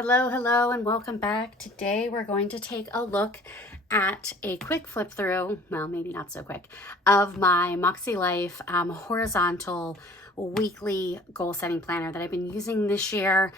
Hello, and welcome back. Today we're going to take a look at a quick flip through, well, maybe not so quick, of my MAKSELIFE horizontal weekly goal setting planner that I've been using this year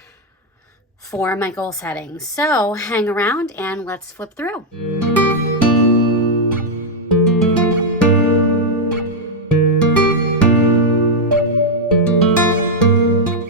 for my goal setting. So hang around and let's flip through.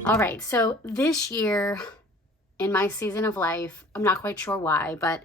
All right, so this year in my season of life, I'm not quite sure why, but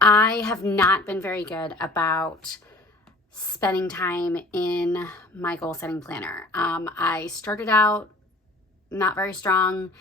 I have not been very good about spending time in my goal setting planner. I started out not very strong.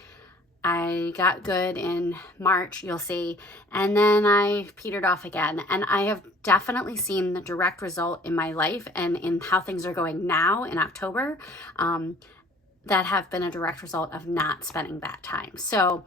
I got good in March, you'll see, and then I petered off again. And I have definitely seen the direct result in my life and in how things are going now in October that have been a direct result of not spending that time. So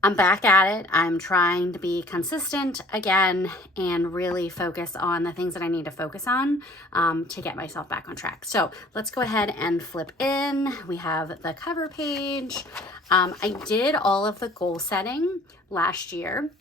I'm back at it. I'm trying to be consistent again and really focus on the things that I need to focus on to get myself back on track. So let's go ahead and flip in. We have the cover page. I did all of the goal setting last year.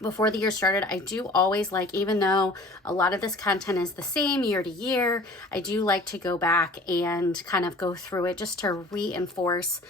Before the year started, I do always like, even though a lot of this content is the same year to year, I do like to go back and kind of go through it just to reinforce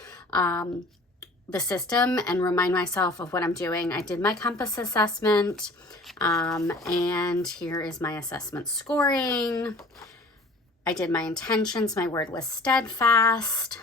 the system and remind myself of what I'm doing. I did my compass assessment, and here is my assessment scoring. I did my intentions. My word was steadfast.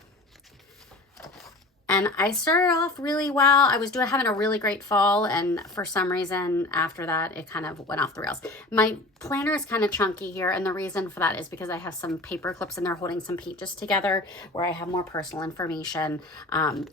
And I started off really well. I was having a really great fall, and for some reason after that, it kind of went off the rails. My planner is kind of chunky here, and the reason for that is because I have some paper clips in there holding some pages together where I have more personal information.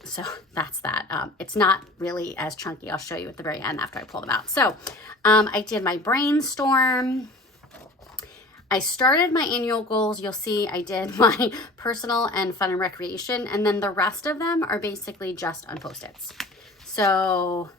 So that's that. It's not really as chunky. I'll show you at the very end after I pull them out. So I did my brainstorm. I started my annual goals. You'll see I did my personal and fun and recreation, and then the rest of them are basically just on Post-its. So,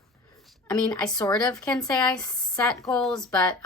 I mean, I sort of can say I set goals, but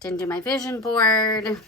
didn't do my vision board.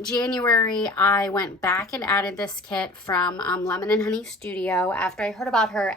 January, I went back and added this kit from Lemon and Honey Studio after I heard about her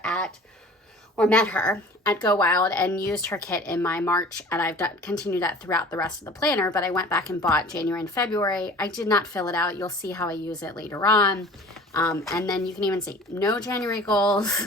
met her at Go Wild and used her kit in my March, and I've continued that throughout the rest of the planner, but I went back and bought January and February. I did not fill it out. You'll see how I use it later on. And then you can even see no January goals.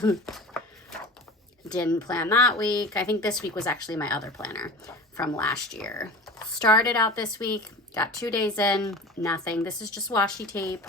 Didn't plan that week. I think this week was actually my other planner from last year. Started out this week, got 2 days in, nothing. This is just washi tape.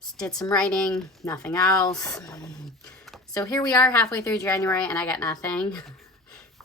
Just did some writing, nothing else. So here we are halfway through January and I got nothing.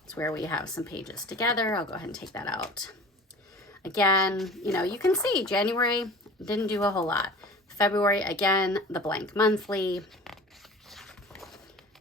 It's where we have some pages together. I'll go ahead and take that out. Again, you can see January didn't do a whole lot. February, again, the blank monthly.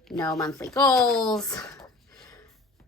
No monthly goals.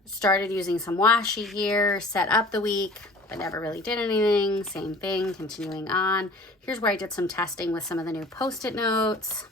Started using some washi here, set up the week, but never really did anything. Same thing, continuing on. Here's where I did some testing with some of the new Post-it notes.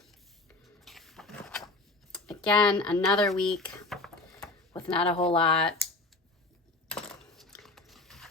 Again, another week with not a whole lot.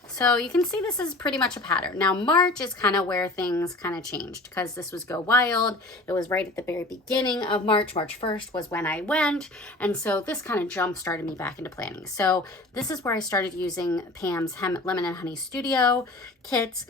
So you can see this is pretty much a pattern. Now, March is kind of where things kind of changed because this was Go Wild. It was right at the very beginning of March. March 1st was when I went. And so this kind of jump started me back into planning. So this is where I started using Pam's Lemon and Honey Studio kits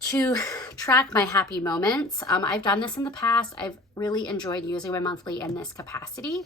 to track my happy moments. I've done this in the past. I've really enjoyed using my monthly in this capacity.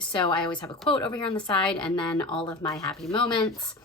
So I always have a quote over here on the side and then all of my happy moments.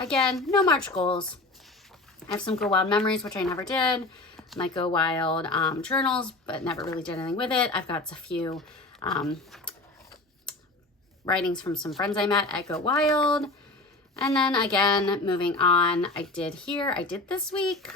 Again, no March goals. I have some Go Wild memories, which I never did. My Go Wild journals, but never really did anything with it. I've got a few writings from some friends I met at Go Wild. And then again, moving on, I did this week.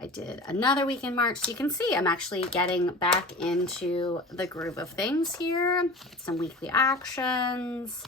I did another week in March. So you can see I'm actually getting back into the groove of things here. Some weekly actions.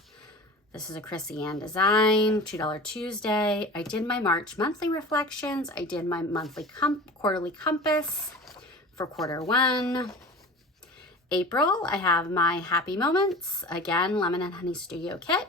This is a Chrissy Ann design, $2 Tuesday. I did my March monthly reflections. I did my monthly quarterly compass for quarter one. April, I have my happy moments. Again, Lemon and Honey Studio kit.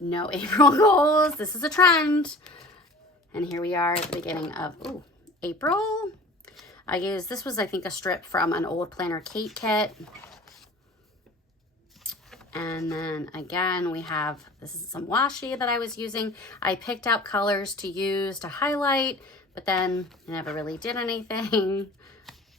No April goals. This is a trend. And here we are at the beginning of April. I used, this was I think a strip from an old Planner Kate kit. And then again, we have, this is some washi that I was using. I picked out colors to use to highlight, but then I never really did anything.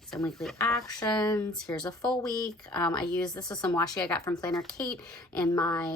Some weekly actions. Here's a full week. I used, this is some washi I got from Planner Kate in my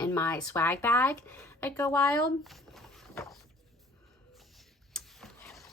in my swag bag at Go Wild.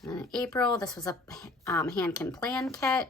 And then in April, this was a hand can plan kit.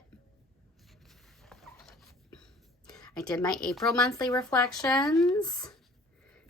I did my April monthly reflections.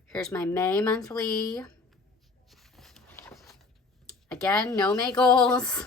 Here's my May monthly. Again, no May goals.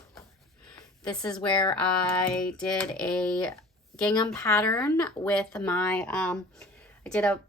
This is where I did a gingham pattern with my, I did a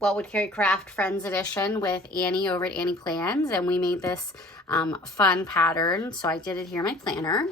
WhatWouldCarrieCraft Friends Edition with Annie over at Annie Plans, and we made this fun pattern. So I did it here in my planner.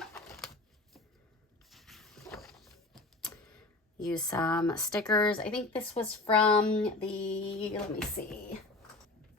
Use some stickers. I think this was from the, let me see,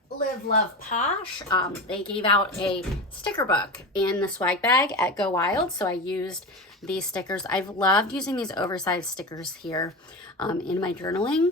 Live Love Posh. They gave out a sticker book in the swag bag at Go Wild, so I used these stickers. I've loved using these oversized stickers here in my journaling.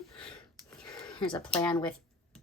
Here's a plan with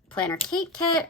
Planner Kate kit.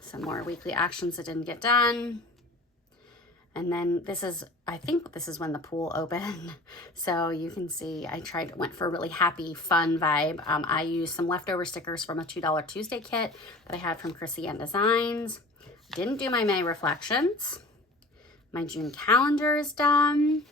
Some more weekly actions that didn't get done. And then this is, I think this is when the pool opened. So you can see I went for a really happy, fun vibe. I used some leftover stickers from a $2 Tuesday kit that I had from Chrissy Ann Designs. Didn't do my May reflections. My June calendar is done.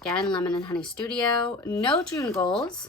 Again, Lemon and Honey Studio. No June goals.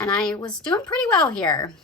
And I was doing pretty well here.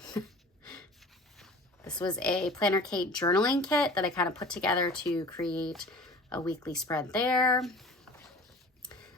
This was a Planner Kate journaling kit that I kind of put together to create a weekly spread there.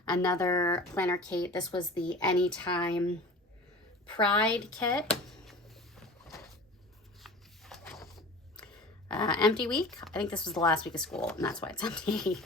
Another Planner Kate, this was the Anytime Pride kit. Empty week. I think this was the last week of school, and that's why it's empty.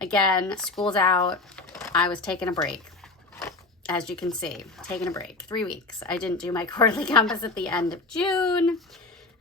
Again, school's out. I was taking a break. As you can see, taking a break. 3 weeks. I didn't do my quarterly compass at the end of June.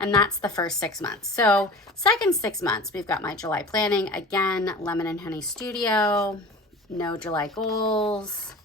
And that's the first 6 months. So second 6 months, we've got my July planning. Again, Lemon and Honey Studio. No July goals.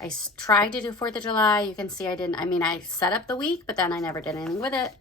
I tried to do 4th of July. You can see I didn't. I mean, I set up the week, but then I never did anything with it.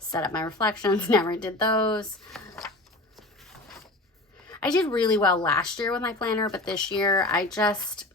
Set up my reflections. Never did those. I did really well last year with my planner, but this year it just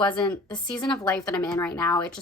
wasn't the season of life that I'm in right now. It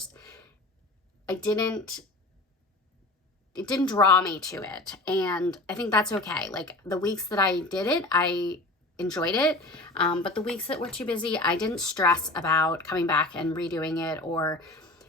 didn't draw me to it. And I think that's okay. Like the weeks that I did it, I enjoyed it. But the weeks that were too busy, I didn't stress about coming back and redoing it or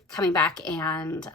coming back and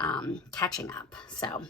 catching up. So,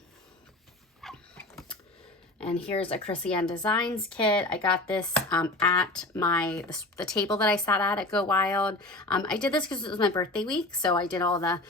and here's a Chrissy Ann Designs kit. I got this at the table that I sat at Go Wild. I did this because it was my birthday week. So I did all the,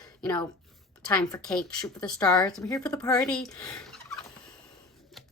time for cake, shoot for the stars. I'm here for the party.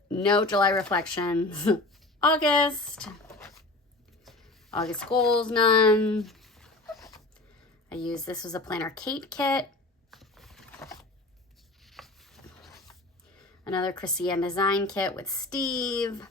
No July reflections. August goals, none. This was a Planner Kate kit. Another Chrissy Ann Design kit with Steve.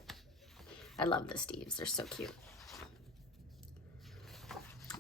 I love the Steves, they're so cute.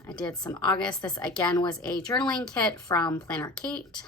I did some August. This again was a journaling kit from Planner Kate.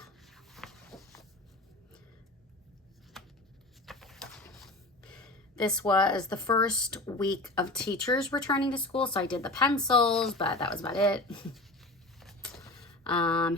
This was the first week of teachers returning to school, so I did the pencils, but that was about it.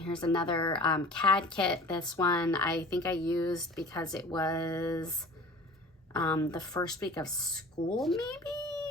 Here's another CAD kit. This one I think I used because it was the first week of school, maybe?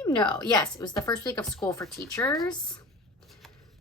No, yes, it was the first week of school for teachers.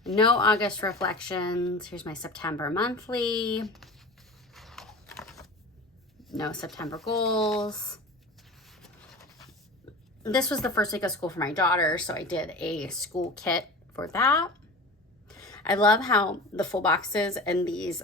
No August reflections. Here's my September monthly. No September goals. This was the first week of school for my daughter, so I did a school kit for that. I love how the full boxes and these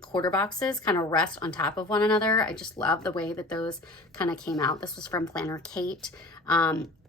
quarter boxes kind of rest on top of one another. I just love the way that those kind of came out. This was from Planner Kate.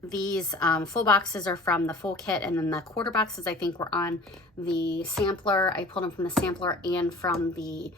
These full boxes are from the full kit, and then the quarter boxes I think were on the sampler. I pulled them from the sampler and from the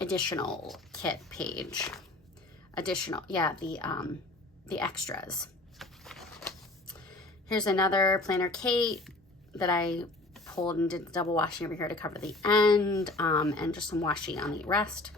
additional kit page. Yeah, the extras. Here's another planner kit that I pulled and did double washing over here to cover the end, and just some washi on the rest,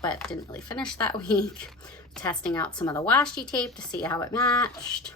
but didn't really finish that week. Testing out some of the washi tape to see how it matched.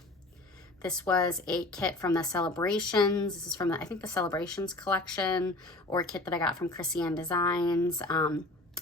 This was a kit from the Celebrations. This is from the, I think, the Celebrations collection, or a kit that I got from Chrissy Designs.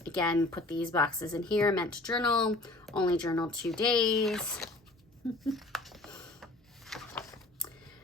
Again, put these boxes in here, meant to journal, only journal 2 days.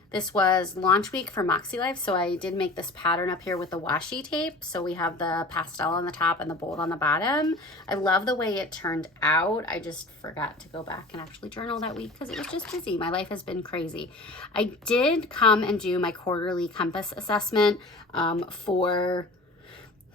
This was launch week for MAKSELIFE, so I did make this pattern up here with the washi tape. So we have the pastel on the top and the bold on the bottom. I love the way it turned out. I just forgot to go back and actually journal that week because it was just busy. My life has been crazy. I did come and do my quarterly compass assessment for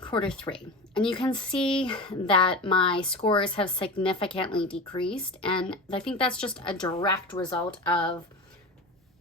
Q3. And you can see that my scores have significantly decreased. And I think that's just a direct result of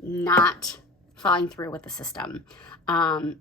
not following through with the system,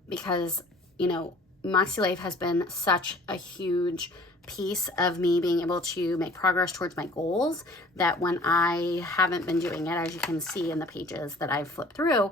because, you know, MAKSELIFE has been such a huge piece of me being able to make progress towards my goals that when I haven't been doing it, as you can see in the pages that I've flipped through,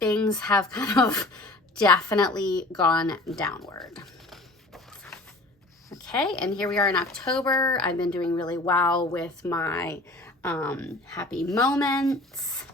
things have kind of definitely gone downward. Okay, and here we are in October. I've been doing really well with my happy moments.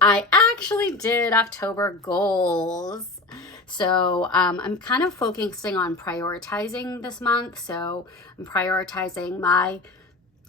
I actually did October goals. So I'm kind of focusing on prioritizing this month. So I'm prioritizing my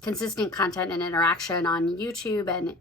consistent content and interaction on YouTube and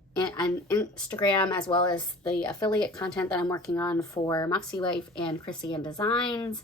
Instagram, as well as the affiliate content that I'm working on for MAKSELIFE and Chrissy Designs.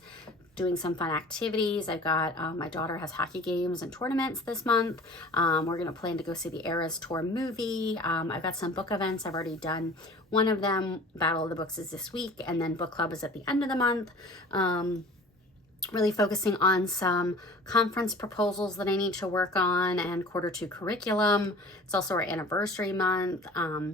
Doing some fun activities. I've got, my daughter has hockey games and tournaments this month. We're gonna plan to go see the Eras Tour movie. I've got some book events. I've already done one of them. Battle of the Books is this week, and then book club is at the end of the month. Really focusing on some conference proposals that I need to work on and Q2 curriculum. It's also our anniversary month.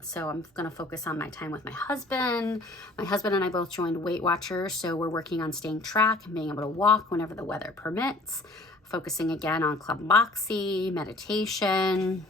So I'm gonna focus on my time with my husband. My husband and I both joined Weight Watchers, so we're working on staying track and being able to walk whenever the weather permits. Focusing again on Club Moxie, meditation,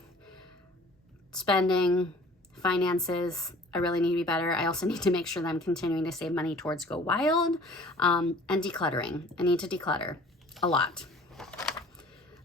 spending, finances. I really need to be better. I also need to make sure that I'm continuing to save money towards Go Wild, and decluttering. I need to declutter a lot.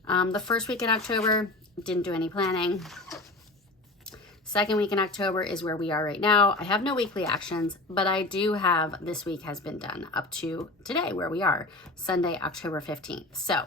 The first week in October, didn't do any planning. Second week in October is where we are right now. I have no weekly actions, but I do have, this week has been done up to today where we are, Sunday, October 15th. So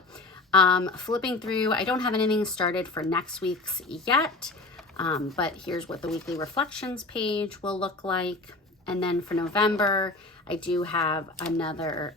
flipping through, I don't have anything started for next week's yet. But here's what the weekly reflections page will look like. And then for November, I do have another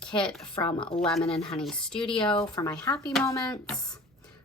kit from Lemon and Honey Studio for my happy moments.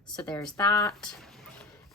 So there's that.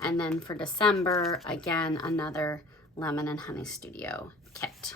And then for December, again, another Lemon and Honey Studio kit.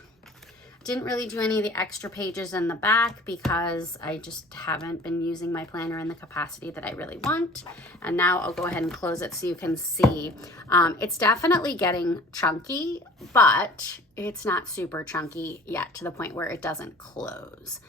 Didn't really do any of the extra pages in the back because I just haven't been using my planner in the capacity that I really want. And now I'll go ahead and close it so you can see. It's definitely getting chunky, but it's not super chunky yet to the point where it doesn't close.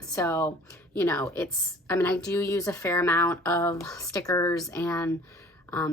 So, you know, I mean, I do use a fair amount of stickers and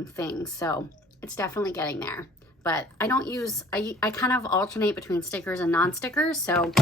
things, so it's definitely getting there. But I don't use, I kind of alternate between stickers and non-stickers. So,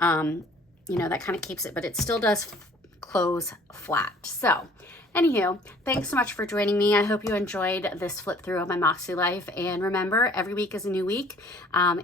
you know, that kind of keeps it, but it still does close flat. So anywho, thanks so much for joining me. I hope you enjoyed this flip through of my MAKSELIFE. And remember, every week is a new week.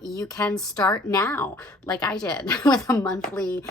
You can start now, like I did, with a monthly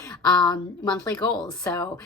goals. So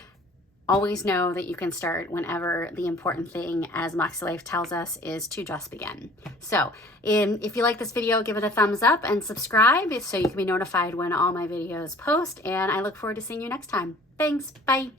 always know that you can start whenever. The important thing, as MAKSELIFE tells us, is to just begin. So if you like this video, give it a thumbs up and subscribe so you can be notified when all my videos post. And I look forward to seeing you next time. Thanks. Bye.